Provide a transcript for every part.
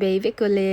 เบย์เวกเลย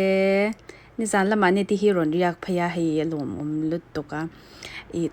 นี่จันละมันเนี่ยที่ฮิรอนเรียกพยาให้ลมลุดตกอ่ะ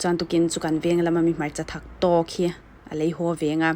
จวนตุกินจุกันเวงละมันมีหมายจะทักโตขี้อะไรหัวเวงอ่ะ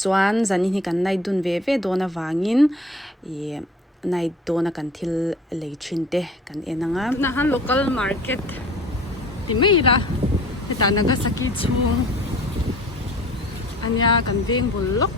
จวนจันนี่กันนายดุนเวโดนวางินนายโดนกันทิลเลยชินเตกันเองนะนะฮะ local market ที่ไม่ละแต่นั่งก็สักกี่ชั่วอันนี้กันเวงบุลล็อก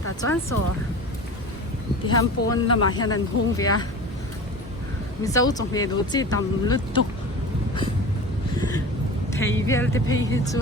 แต่จวนโซ่ที่ฮัมปอนละมาเห็นนั่นหงเวียมีเจ้าจงเวดูจีดำลุดตุกเทียลเตเพย์ฮิจู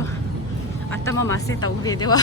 อัตมามาเสตเอาเวเดียว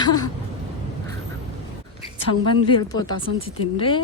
ช่างบันวิลปอตาสนจิตินเร่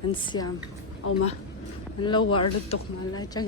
อันเสียมเอามาอันเราวาร์ลุดตุกมาไล่จัง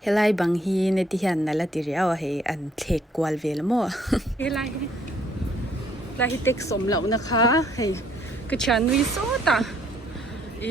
เฮลัยบางฮีในที่หันนั่นละที่เรียกว่าให้อันเทกกวาลเวลมั้งเฮลัยไล่เทกสมแล้วนะคะให้ก็ฉันวิโซตาเ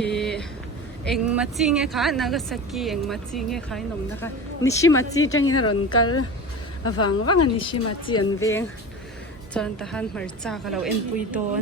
องมาจีเงี้ยค่ะนักสักกี่เองมาจีเงี้ยค่ะน้องนะคะนิชิมาจีจังยินรอนกัลว่างนิชิมาจีอันเวงจนทหารมาจากเราเอ็นปุยโดน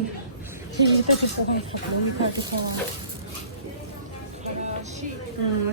ที่นี่ต้องไปขับรถนี่ค่ะทุกคน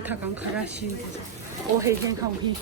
ถ้ากังคาราชิโอ้เฮียงเขาเฮี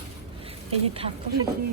ยทักก็ไม่ดี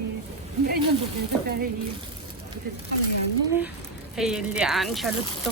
ไม่ยังดูดีก็ได้เฮียเลี้ยนชาลุตโต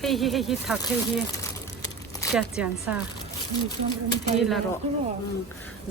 เฮียทักเฮียเชียจันซาเฮียละรอ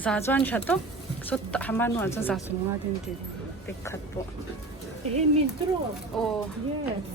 ซาจวนชัดโตสุดทำมันวันจะซาสงมาดินดีเด็กขัดปะเฮ้ยมินตรโอ้ yes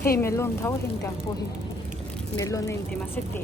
เฮียเมลอนเท่าเฮียกับปะเมลอนนี่ที่มาเสต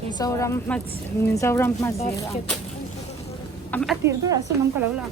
มิซารัมมาเจออันที่ดูแล้วสุนัขก็แล้วล่ะ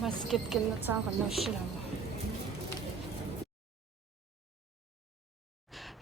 บาสเกตกันนะจ้ากันนะชิลล์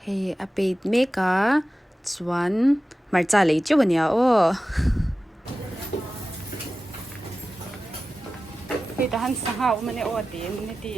เฮ้ยอาเป็ดเมกาจวนมาจ่าเลยจ้าวันนี้โอ้เฮ้ยแต่ฮันสังหาวันนี้โอ้เตียนนี่ตี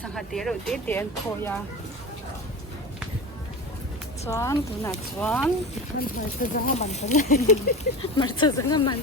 สังหาเตียนเราเตียนโคยาจวนกูน่ะจวนมันมาจะห้ามันกันเลยมาจะจังมัน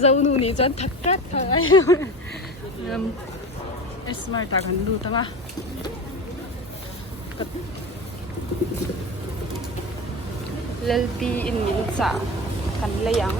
เจ้าหนูนี่จวนทักแกเธอเอสมาร์ตากันดูตั้งว่าเลลปีอินมินซ่ากันเลยยัง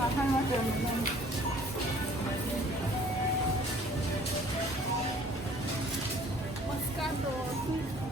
มาให้มาเดินมา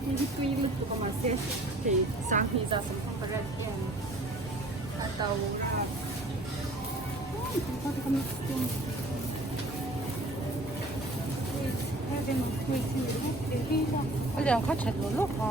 นี่ตุยลุกก็มาเสียที่สังหิจาสมภารเกียนอาตาวราพอที่เขาไม่ติดเรื่องเขาเฉดลูกค่ะ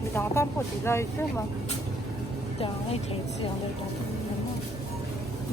มีตาบ้านปวดใจใช่ไหมจะให้เทสอย่างเลยกัน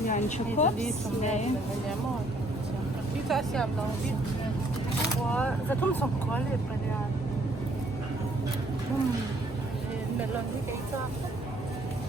งานชุกดีสมัยพี่จะเสียบเราพี่ว่าจะทุ่มสองข้อเลยไปเนี่ยเมลอนที่แกจะ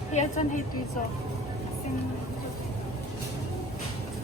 เฮียจันให้ตุยจอสิ่ง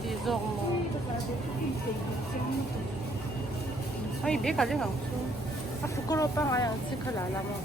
ดีจงมั้งไอ้เด็กอะไรของชูอ่ะฟุกโรปังอะไรสิขลาละมั้ง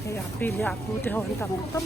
เฮ้ยปีเลียพูดเท่าที่ทำตั้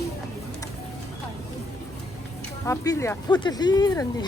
มปีเลียพูดลีรันดี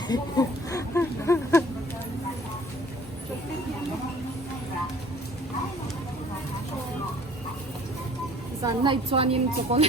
จันในจวนยิมจุกคน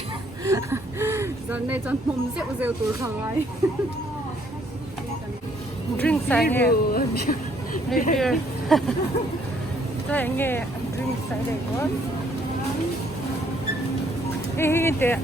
จันในจวนมุมเสียวตัวข้างไง drink ใส่เงี้ยนี่คือใส่เงี้ย drink ใส่เด็กวะเฮ้ยเดี๋ยว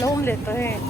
เราเล็ดตัวเอง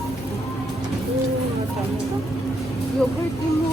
有块地莫，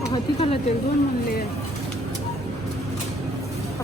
我还听看了点多门嘞。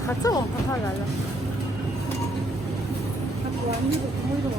他这我看来了。他关那个开的，我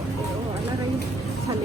那个差嘞。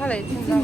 他来听到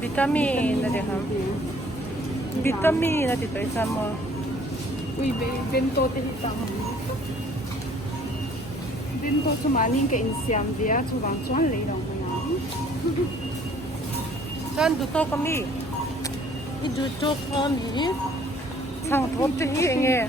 维他命那点哈，维他命那点对什么？ui bên tô thì tao bên tô cho mà nên cái insiam dia cho vàng chuan lấy đồng mà 짠 두터 거미 이 두터 거미 상톱 좀 이행해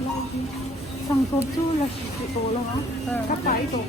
sang tô chu là chỉ tổ luôn á các phải tổ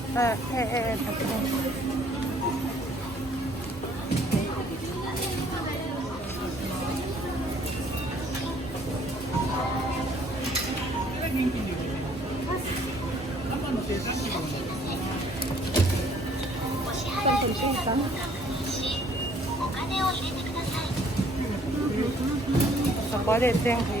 có để xem thì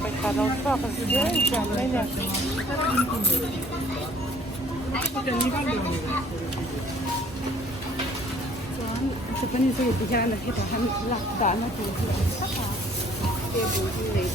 phải cả đầu sọ cái gì đấy chẳng đây nè Japanese thì ra là cái đó hắn lạc đã nó chủ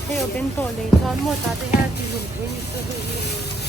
theo bên tổ lấy cho một ta thì hai thì dùng cái như thế này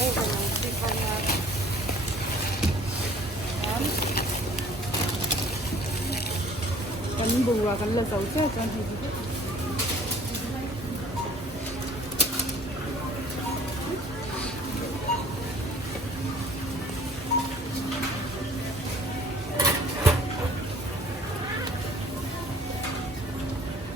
ô cái này thì còn là còn bù vào cái là dầu cho thì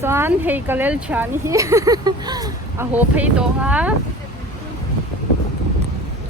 Chuan hei kalel chani hi a ho phei do nga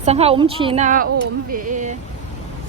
sangha china ve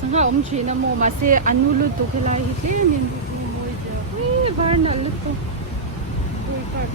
sangha china mo ma se anulu to khelai hi te nin moi ja e var na lu to oi par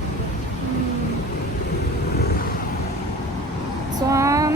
chuan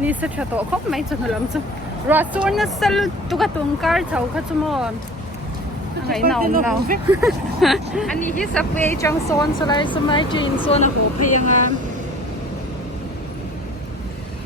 ni sa tha to khop mai chung lam chu restaurant na sal tu ka tung kar chau kha chu mo ngày nào nào anh đi hết sắp về trong son so lại so mai trên son là hồ phiền à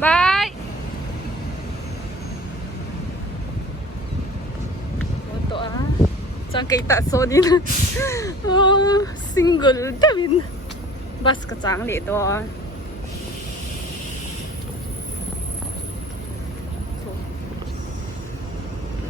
bye ô tô à chẳng cái tạ son đi single đó mình bus cái chẳng lệ đó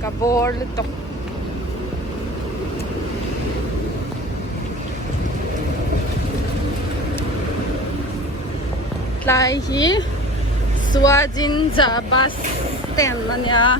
cả bor to lai hi suajin ja bus stand mania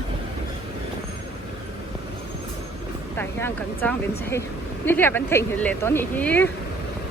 tại yang kan chang bên sei ni lia ban theng hi le to ni hi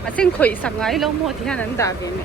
ma sing khoi sam ngai lo mo thi han da ve mai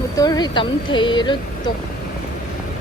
motor hi tam thei ru to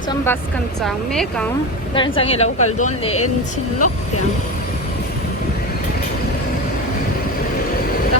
sam bus kan chang me kang dan chang e lo kal don le en chin lok tiang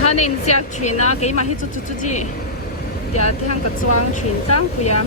hắn in siak thuyền à cái mà hết chút chút gì, giờ thì hắn có choang thuyền sang thôi à,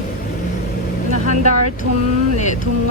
na hắn dar thum lệ thum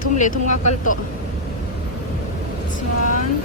thum lệ thum cái to, choang,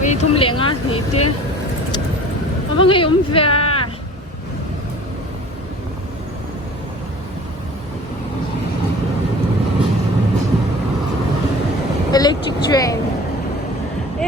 ôi thum lệ thì thế, mà vẫn hay về. Electric train.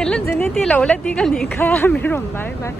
Lên trên này thì lâu là đi cái gì cả, mình rồi bye,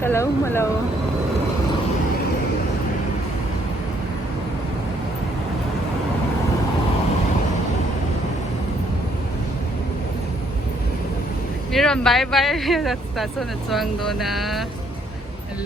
cái lâu mà lâu. Mình rồi bye, that's so na chuang do na.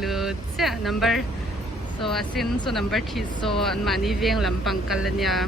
Lu cha number. So asin so number 3 so an mani veng lampang kalanya.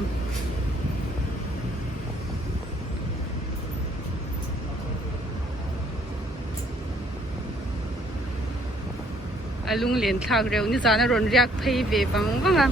Alung liền thak reu ni zana ron riak phei ve bang banga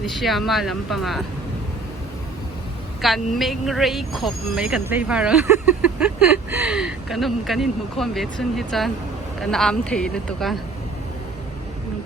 ni siama lampanga กันเมงเรย์ขบไม่กันใจพารังกันนุ่มกันหินมุขคนเวชุนที่จันกันอามเทเลยตัวกัน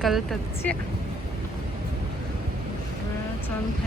กันตัดเสียจันเท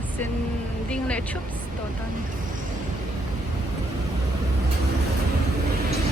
asin ding le chups to dan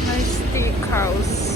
nice steakhouse